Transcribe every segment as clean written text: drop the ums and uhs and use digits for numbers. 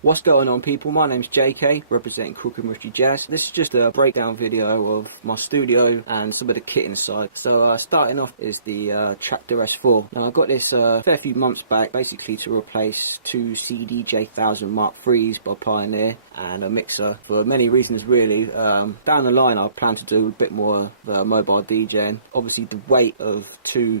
What's going on, people? My name's JK, representing Crook and Richie Jazz. This is just a breakdown video of my studio and some of the kit inside. So starting off is the Tractor S4. Now I got this a fair few months back, basically to replace two Cmj 1000 Mark IIIs by Pioneer and a mixer for many reasons really. Down the line I plan to do a bit more mobile DJing. Obviously the weight of two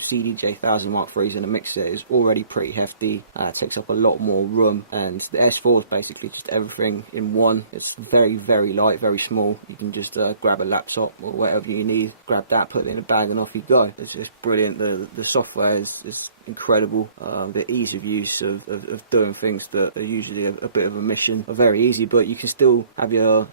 Cmj 1000 Mark IIIs and a mixer is already pretty hefty. It takes up a lot more room, and the S4 basically just everything in one. It's very, very light, very small. You can just grab a laptop or whatever you need, grab that, put it in a bag, and off you go. It's just brilliant. The software is incredible. The ease of use of doing things that are usually a bit of a mission are very easy, but you can still have your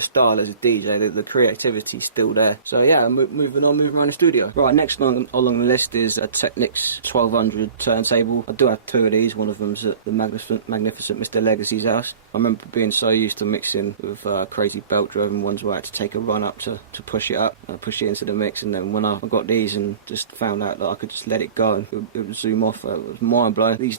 style as a DJ. The creativity's still there. So yeah, moving around the studio. Right, next along the list is a Technics 1200 turntable. I do have two of these. One of them's at the magnificent Mr. Legacy's house. I remember being so used to mixing with crazy belt driven ones where I had to take a run up to push it up, push it into the mix, and then when I got these and just found out that I could just let it go and it would zoom off, it was mind blowing. These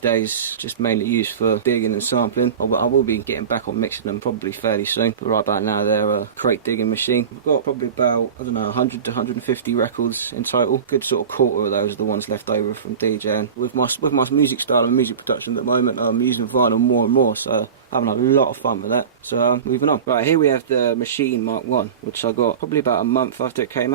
days just mainly used for digging and sampling. I will be getting back on mixing them probably fairly soon, but right about now they're a crate digging machine. We've got probably about, I don't know, 100 to 150 records in total. Good sort of quarter of those are the ones left over from DJing. With my music style and music production at the moment, I'm using vinyl more and more, so having a lot of fun with that. So moving on. Right, here we have the Machine Mark 1, which I got probably about a month after it came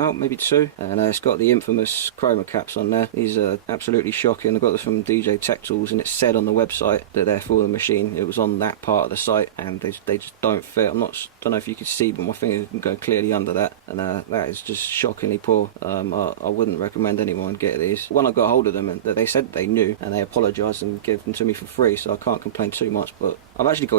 out, maybe two, and it's got the infamous chroma caps on there. These are absolutely shocking. I got this from DJ Tech Tools, and it said on the website that they're for the Machine. It was on that part of the site, and they just don't fit. Don't know if you can see, but my finger can go clearly under that, and that is just shockingly poor. I wouldn't recommend anyone get these. When I got hold of them, and they said they knew, and they apologised and gave them to me for free, so I can't complain too much. But I've actually got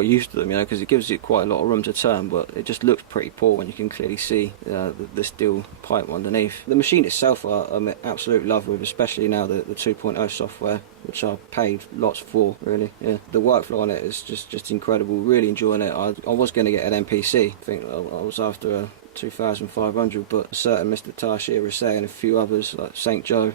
used to them, you know, because it gives you quite a lot of room to turn, but it just looks pretty poor when you can clearly see the steel pipe underneath. The machine itself I'm an absolute love with, especially now the 2.0 software, which I paid lots for, really. Yeah, the workflow on it is just incredible. Really enjoying it. I was going to get an MPC. I think I was after a 2500, but a certain Mr. Tashir Rasay and a few others like St. Joe,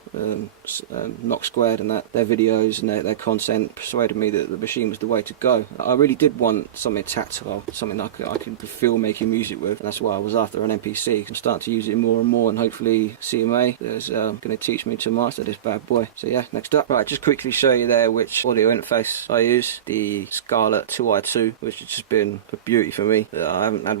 Knock Squared and that, their videos and their content persuaded me that the machine was the way to go. I really did want something tactile, something I could feel making music with, and that's why I was after an MPC. I'm starting to use it more and more, and hopefully CMA is going to teach me to master this bad boy. So yeah, next up. Right, just quickly show you there which audio interface I use. The Scarlett 2i2, which has just been a beauty for me. I haven't had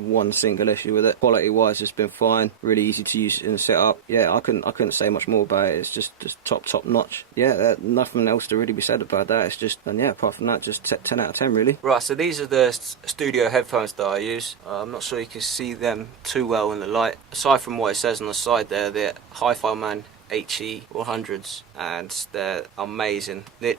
one single issue with it. Quality wise it's been fine, really easy to use in the setup. Yeah, I couldn't say much more about it. It's just top notch. Yeah, nothing else to really be said about that. It's just, and yeah, apart from that, just 10 out of 10 really. Right, so these are the studio headphones that I use. I'm not sure you can see them too well in the light. Aside from what it says on the side there, they're Hi-Fi Man HE 100s, and they're amazing. They're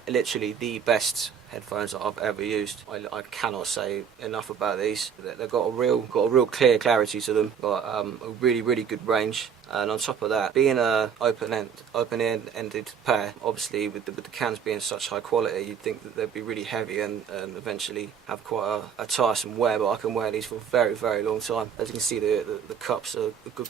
literally the best headphones that I've ever used. I cannot say enough about these. They've got a real clear clarity to them. Got a really good range. And on top of that, being a open-ended pair, obviously with the cans being such high quality, you'd think that they'd be really heavy and eventually have quite a tiresome wear. But I can wear these for a very long time. As you can see, the cups are good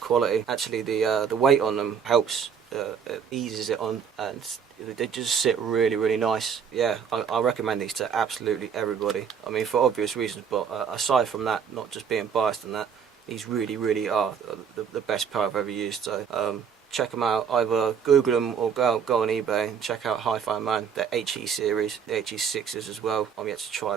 quality. Actually, the weight on them helps. It eases it on, and they just sit really nice. Yeah, I recommend these to absolutely everybody. I mean, for obvious reasons, but aside from that, not just being biased on that, these really are the best pair I've ever used. So check them out. Either Google them or go on eBay and check out Hi-Fi Man, the HE series, the HE6s as well. I'm yet to try,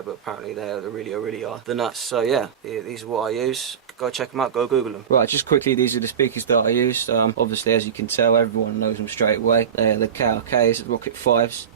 but apparently they really are the nuts. So yeah, these are what I use. Go check them out, go Google them. Right, just quickly, these are the speakers that I use. Obviously, as you can tell, everyone knows them straight away. They're the KRKs, the Rocket 5s.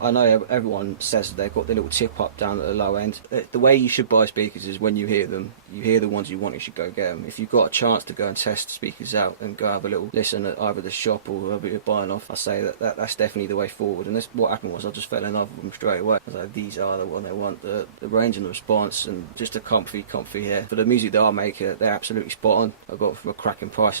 I know everyone says that they've got the little tip up down at the low end. The way you should buy speakers is when you hear them. You hear the ones you want, you should go get them. If you've got a chance to go and test speakers out and go have a little listen at either the shop or whoever you're buying off, I say that's definitely the way forward. And what happened was I just fell in love with them straight away. I was like, these are the one I want. The range and the response, and just a comfy here. For the music that I make, they're absolutely spot on. I got it for a cracking price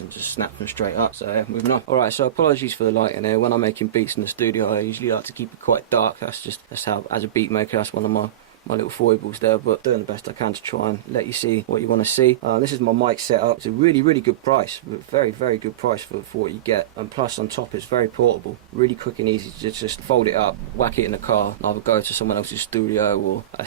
and just snapped them straight up. So yeah, moving on. Alright, so apologies for the lighting here. When I'm making beats in the studio, I usually like to keep it quite dark. That's how, as a beat maker, that's one of my my little foibles there, but doing the best I can to try and let you see what you want to see. This is my mic setup. It's a really good price, very good price for what you get, and plus on top it's very portable, really quick and easy to just fold it up, whack it in the car, and either go to someone else's studio or a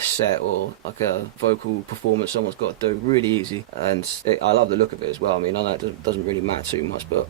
set or like a vocal performance someone's got to do. Really easy, and I love the look of it as well. I mean, I know it doesn't really matter too much, but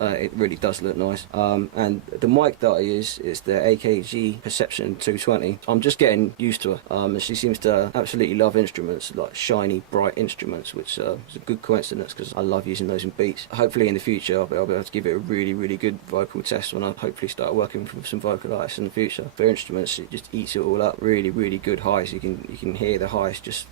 it really does look nice. And the mic that I use is the AKG Perception 220. I'm just getting used to her. And she seems to absolutely love instruments, like shiny, bright instruments, which is a good coincidence because I love using those in beats. Hopefully in the future I'll be able to give it a really good vocal test when I hopefully start working with some vocal artists in the future. For instruments, it just eats it all up. Really good highs. You can hear the highs just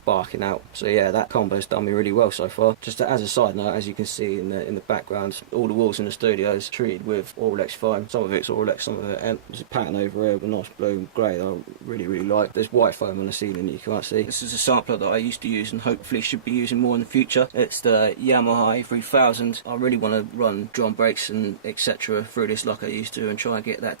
barking out. So yeah, that combo's done me really well so far. Just as a side note, as you can see in the background, all the walls in the studio is treated with Aurex foam. Some of it's Aurex, some of it there's a pattern over here with a nice blue and grey that I really like. There's white foam on the ceiling you can't see. This is a sampler that I used to use and hopefully should be using more in the future. It's the Yamaha A3000. I really want to run drum breaks and etc. through this like I used to and try and get that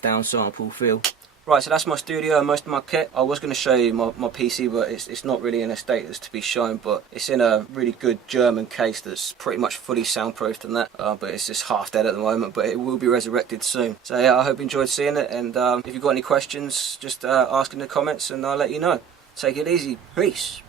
down sample feel. Right, so that's my studio and most of my kit. I was going to show you my PC, but it's not really in a state that's to be shown, but it's in a really good German case that's pretty much fully soundproofed and that, but it's just half dead at the moment, but it will be resurrected soon. So yeah, I hope you enjoyed seeing it, and if you've got any questions, just ask in the comments and I'll let you know. Take it easy. Peace.